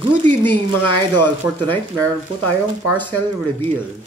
Good evening mga idol. For tonight, meron po tayong parcel reveal.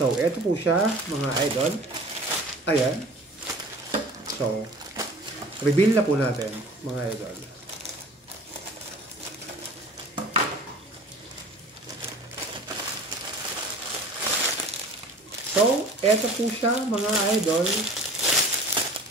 So, eto po siya mga idol. Ayan. So, reveal na po natin mga idol. So, eto po siya mga idol.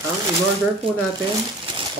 Ang in-order po natin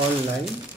online.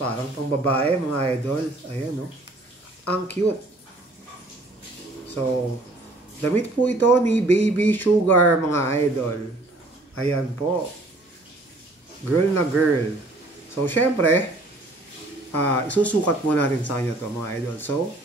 Parang pang babae mga idol. Ayan, no? Ang cute. So, damit po ito ni Baby Sugar mga idol. Ayan po. Girl na girl. So, syempre, isusukat mo natin sa kanya to mga idol. So,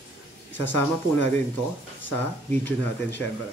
isasama po natin to sa video natin syempre.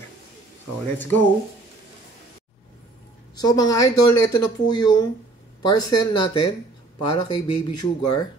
So, let's go! So, mga idol, ito na po yung parcel natin para kay Baby Sugar.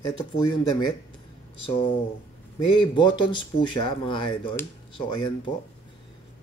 Ito po yung damit. So, may buttons po siya mga idol. So, ayan po.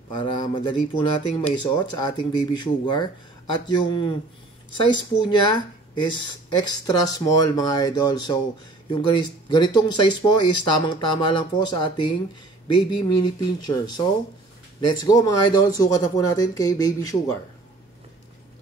Para madali po nating maisuot sa ating Baby Sugar. At yung size po niya is extra small mga idol. So, yung ganitong size po is tamang-tama lang po sa ating Baby Mini Pincher. So, let's go mga idol. Sukat na po natin kay Baby Sugar.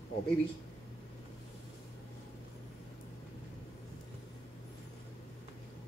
Oh, baby.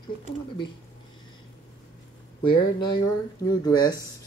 Shoot mo na, baby. Wear na your new dress.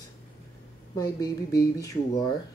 My baby Sugar.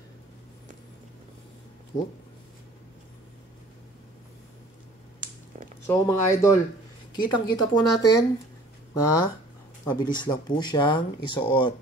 Whoop. So, mga idol, kitang-kita po natin na mabilis lang po siyang isuot.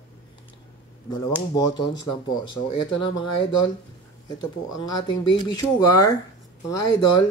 Dalawang buttons lang po. So, ito na mga idol. Ito po ang ating Baby Sugar. Mga idol.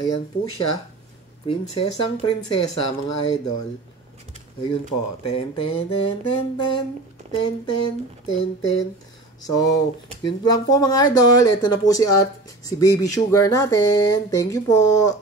Ayan po siya. Prinsesang prinsesa, mga idol. Ayun po. Ten, ten, ten, ten, ten. Ten, ten, ten, ten. So, yun lang po mga idol. Ito na po si Baby Sugar natin. Thank you po.